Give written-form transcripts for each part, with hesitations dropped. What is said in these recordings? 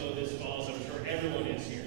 expo this fall, so I'm sure everyone is here.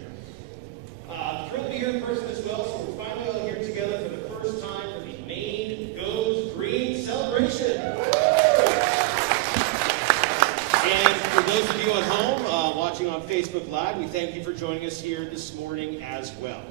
Thrilled to be here in person as well, so we're finally all here together for the first time for the Maine Goes Green celebration. And for those of you at home watching on Facebook Live, we thank you for joining us here this morning as well.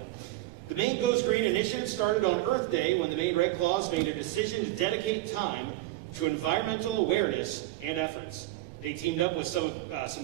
The Maine Goes Green initiative started on Earth Day when the Maine Red Claws made a decision to dedicate time to environmental awareness and efforts. They teamed up with some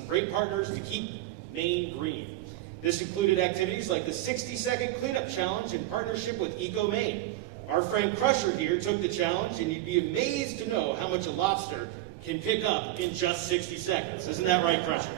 great partners to keep Maine green. This included activities like the 60-second cleanup challenge in partnership with Eco Maine. Our friend Crusher here took the challenge, and you'd be amazed to know how much a lobster can pick up in just 60 seconds. Isn't that right, Crusher?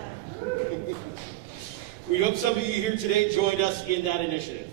We hope some of you here today joined us in that initiative.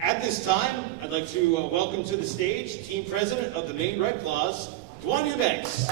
At this time, I'd like to welcome to the stage Team President of the Maine Red Claws, Dwan Eubanks.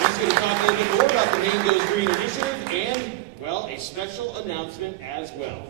He's going to talk a little bit more about the Maine Goes Green initiative and, well, a special announcement as well.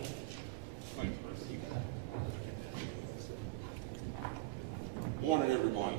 Morning, everyone.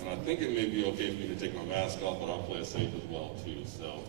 And I think it may be okay for me to take my mask off, but I'll play it safe as well, too. So,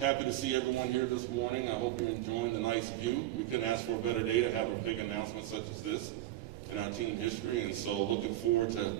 happy to see everyone here this morning. I hope you're enjoying the nice view. We couldn't ask for a better day to have a big announcement such as this in our team history. And so, looking forward to,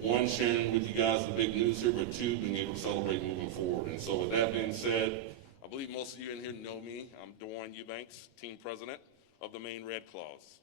one, sharing with you guys the big news here, but two, being able to celebrate moving forward. And so, with that being said, I believe most of you in here know me. I'm Dwan Eubanks, Team President of the Maine Red Claws.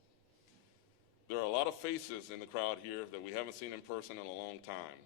There are a lot of faces in the crowd here that we haven't seen in person in a long time.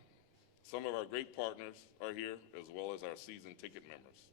Some of our great partners are here, as well as our season ticket members.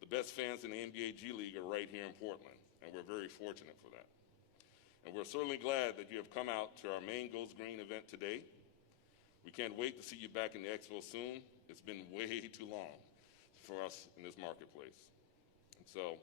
The best fans in the NBA G League are right here in Portland, and we're very fortunate for that. And we're certainly glad that you have come out to our Maine Goes Green event today. We can't wait to see you back in the expo soon. It's been way too long for us in this marketplace. And so,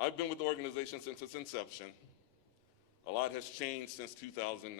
I've been with the organization since its inception. A lot has changed since 2009.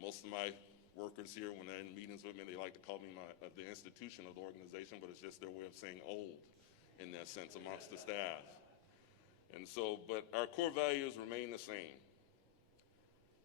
Most of my workers here, when they're in meetings with me, they like to call me the institution of the organization, but it's just their way of saying old in that sense amongst the staff. And so, but our core values remain the same.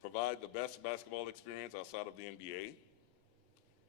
Provide the best basketball experience outside of the NBA,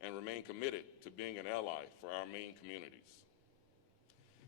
and remain committed to being an ally for our Maine communities.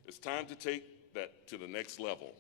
It's time to take that to the next level.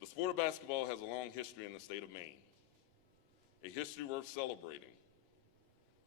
The sport of basketball has a long history in the state of Maine, a history worth celebrating.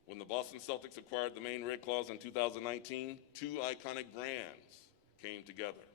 When the Boston Celtics acquired the Maine Red Claws in 2019, two iconic brands came together.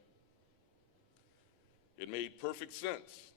It made perfect sense.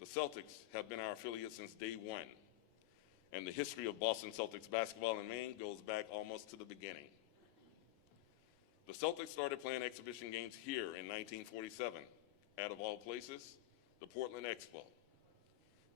The Celtics have been our affiliate since day one, and the history of Boston Celtics basketball in Maine goes back almost to the beginning. The Celtics started playing exhibition games here in 1947, at, of all places, the Portland Expo.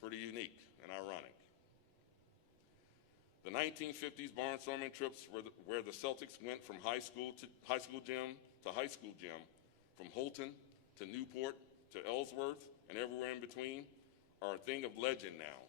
Pretty unique and ironic. The 1950s barnstorming trips where the Celtics went from high school gym to high school gym, from Holton to Newport to Ellsworth and everywhere in between, are a thing of legend now.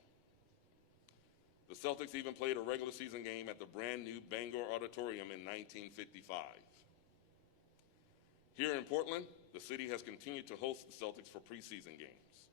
The Celtics even played a regular season game at the brand new Bangor Auditorium in 1955. Here in Portland, the city has continued to host the Celtics for preseason games,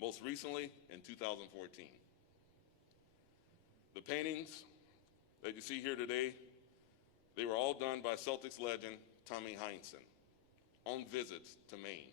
most recently in 2014. The paintings that you see here today, they were all done by Celtics legend Tommy Heinsohn on visits to Maine.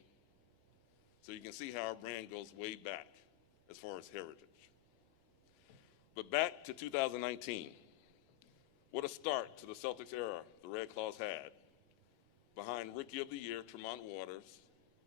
So you can see how our brand goes way back as far as heritage. But back to 2019. What a start to the Celtics era the Red Claws had, behind Rookie of the Year, Tremont Waters,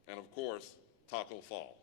and of course, Taco Fall.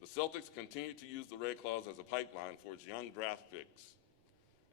The Celtics continue to use the Red Claws as a pipeline for its young draft picks,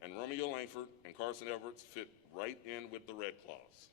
and Romeo Langford and Carson Everett fit right in with the Red Claws.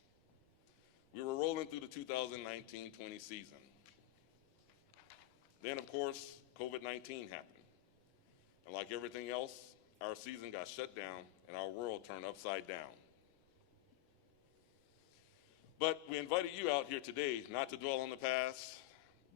We were rolling through the 2019-20 season. Then, of course, COVID-19 happened. And like everything else, our season got shut down and our world turned upside down. But we invited you out here today not to dwell on the past,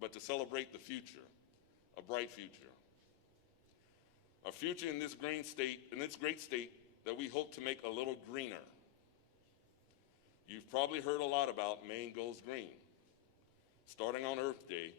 but to celebrate the future, a bright future. A future in this great state that we hope to make a little greener. You've probably heard a lot about Maine Goes Green. Starting on Earth Day,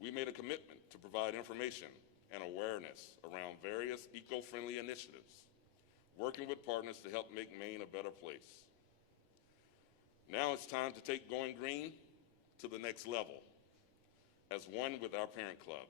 we made a commitment to provide information and awareness around various eco-friendly initiatives working with partners to help make Maine a better place. Now it's time to take Going Green to the next level as one with our parent club.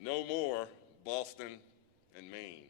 No more Boston and Maine,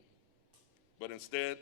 but instead,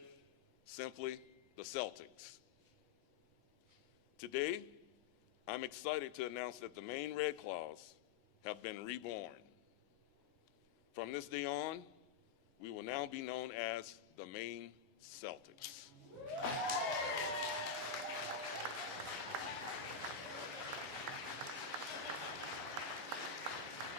simply the Celtics. Today, I'm excited to announce that the Maine Red Claws have been reborn. From this day on, we will now be known as the Maine Celtics.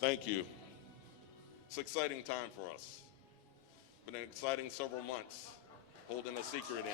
Thank you. It's an exciting time for us. Been an exciting several months holding a secret in.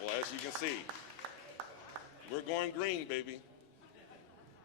Well, as you can see, we're going green, baby.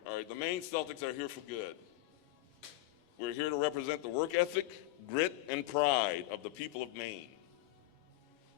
All right, the Maine Celtics are here for good. We're here to represent the work ethic, grit, and pride of the people of Maine.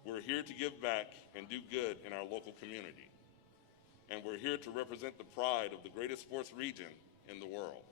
We're here to give back and do good in our local community. And we're here to represent the pride of the greatest sports region in the world.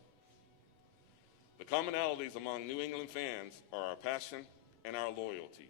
The commonalities among New England fans are our passion and our loyalty.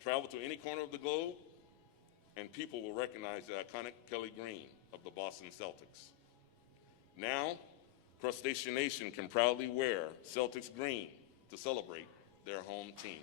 Travel to any corner of the globe, and people will recognize the iconic Kelly Green of the Boston Celtics. Now, Crustacean Nation can proudly wear Celtics green to celebrate their home team.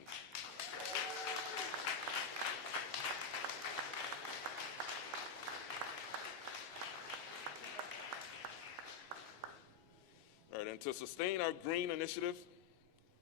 All right, and to sustain our green initiative,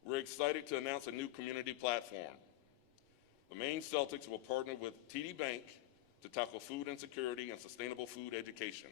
we're excited to announce a new community platform. The Maine Celtics will partner with TD Bank to tackle food insecurity and sustainable food education.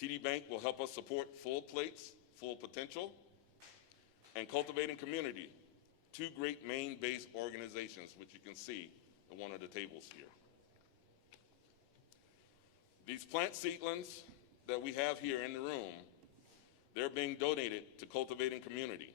TD Bank will help us support Full Plates, Full Potential, and Cultivating Community, two great Maine-based organizations, which you can see at one of the tables here. These plant seedlings that we have here in the room, they're being donated to Cultivating Community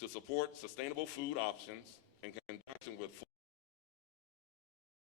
to support sustainable food options in conjunction with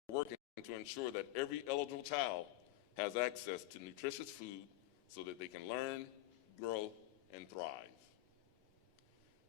working to ensure that every eligible child has access to nutritious food so that they can learn, grow, and thrive.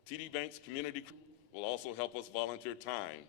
TD Bank's community will also help us volunteer time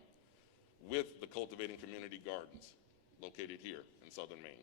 with the Cultivating Community Gardens located here in Southern Maine.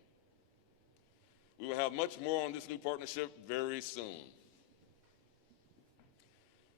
We will have much more on this new partnership very soon.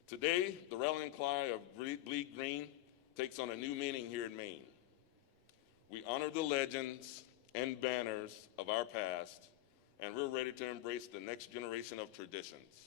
Today, the rallying cry of Bleed Green takes on a new meaning here in Maine. We honor the legends and banners of our past, and we're ready to embrace the next generation of traditions.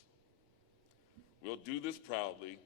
We'll do this proudly.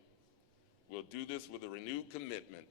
We'll do this with a renewed commitment.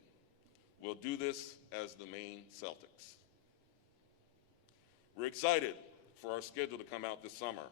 We'll do this as the Maine Celtics. We're excited for our schedule to come out this summer,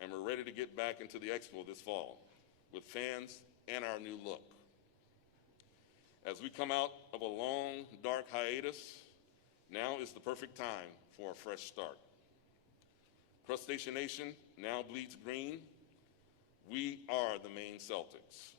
and we're ready to get back into the Expo this fall with fans and our new look. As we come out of a long, dark hiatus, now is the perfect time for a fresh start. Crustacean Nation now bleeds green. We are the Maine Celtics.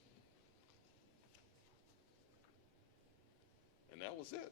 And that was it.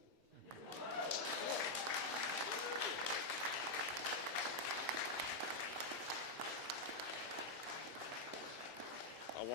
I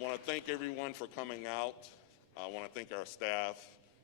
want to thank everyone for coming out. I want to thank our staff,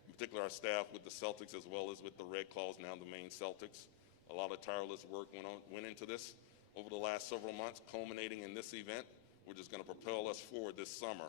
in particular our staff with the Celtics as well as with the Red Claws, now the Maine Celtics. A lot of tireless work went into this over the last several months, culminating in this event, which is going to propel us forward this summer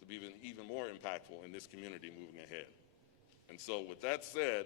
to be even more impactful in this community moving ahead. And so with that said,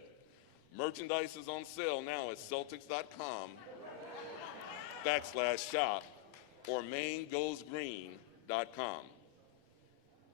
merchandise is on sale now at Celtics.com/shop or MaineGoesGreen.com.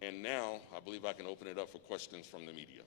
And now I believe I can open it up for questions from the media.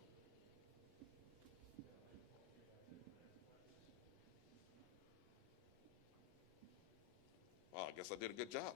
Wow, I guess I did a good job.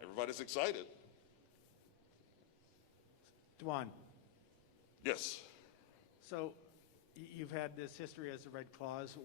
Everybody's excited. Dwan, Yes. so you've had this history as the Red Claws.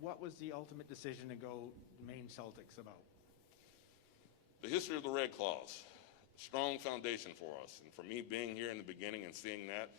What was the ultimate decision to go Maine Celtics about? The history of the Red Claws. strong foundation for us. And for me being here in the beginning and seeing that,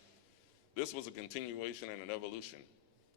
this was a continuation and an evolution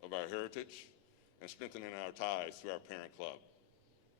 of our heritage and strengthening our ties to our parent club,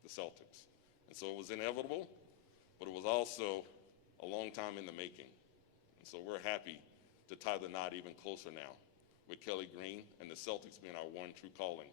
the Celtics. And so it was inevitable, but it was also a long time in the making. And so we're happy to tie the knot even closer now with Kelly Green and the Celtics being our one true calling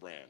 brand.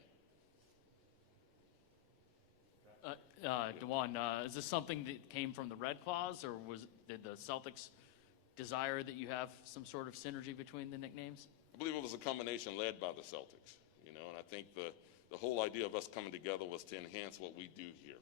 Dewan, is this something that came from the Red Claws, or did the Celtics desire that you have some sort of synergy between the nicknames? I believe it was a combination led by the Celtics, and I think the whole idea of us coming together was to enhance what we do here,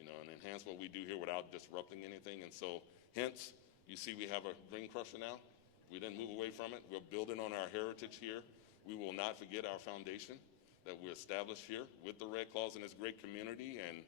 and enhance what we do here without disrupting anything. And so, hence, you see we have a Green Crusher now. We didn't move away from it. We're building on our heritage here. We will not forget our foundation that we established here with the Red Claws in this great community. And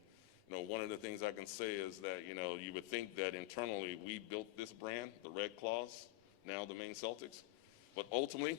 one of the things I can say is that, you would think that internally we built this brand, the Red Claws, now the Maine Celtics. But ultimately,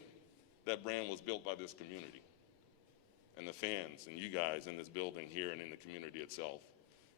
that brand was built by this community and the fans and you guys in this building here and in the community itself.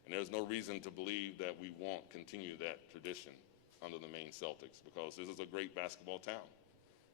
And there's no reason to believe that we won't continue that tradition under the Maine Celtics, because this is a great basketball town,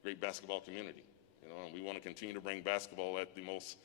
great basketball community. And we want to continue to bring basketball at the most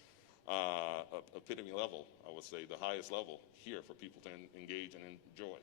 epitome level, I would say, the highest level here for people to engage and enjoy.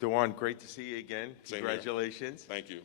Dewan, great to see you again. Same Congratulations. here. Thank you.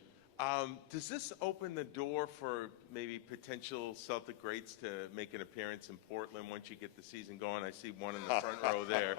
Does this open the door for maybe potential Celtic greats to make an appearance in Portland once you get the season going? I see one in the front row there.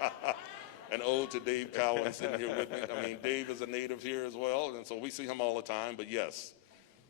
An ode to Dave Cowan sitting here with me. I mean, Dave is a native here as well, and so we see him all the time. But yes,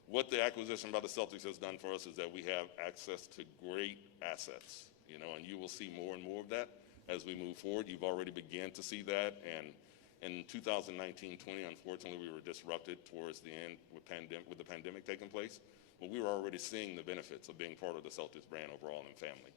what the acquisition by the Celtics has done for us is that we have access to great assets, and you will see more and more of that as we move forward. You've already begun to see that, and in 2019-20, unfortunately, we were disrupted towards the end with the pandemic taking place, but we were already seeing the benefits of being part of the Celtics brand overall and family.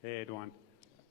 Hey, Edwin.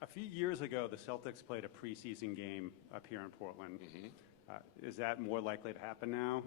A few years ago, the Celtics played a preseason game up here in Portland. Is that more likely to happen now,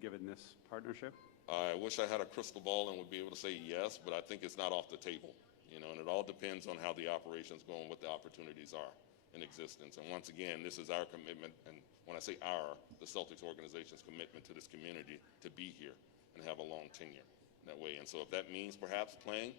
given this partnership? I wish I had a crystal ball and would be able to say yes, but I think it's not off the table, and it all depends on how the operations go and what the opportunities are in existence. And once again, this is our commitment, and when I say our, the Celtics organization's commitment to this community to be here and have a long tenure in that way. And so if that means perhaps playing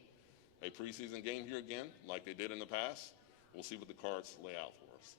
a preseason game here again, like they did in the past, we'll see what the cards lay out for us.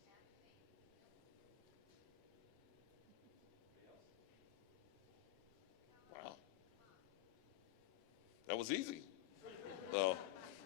Wow. That was easy. So,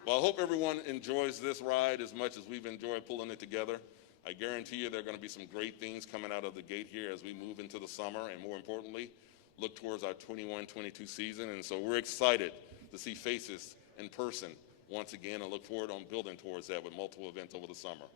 well, I hope everyone enjoys this ride as much as we've enjoyed pulling it together. I guarantee you there are going to be some great things coming out of the gate here as we move into the summer, and more importantly, look towards our 21-22 season. And so we're excited to see faces in person once again, and look forward on building towards that with multiple events over the summer.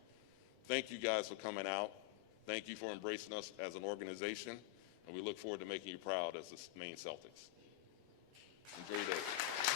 Thank you guys for coming out. Thank you for embracing us as an organization, and we look forward to making you proud as the Maine Celtics. Enjoy your day.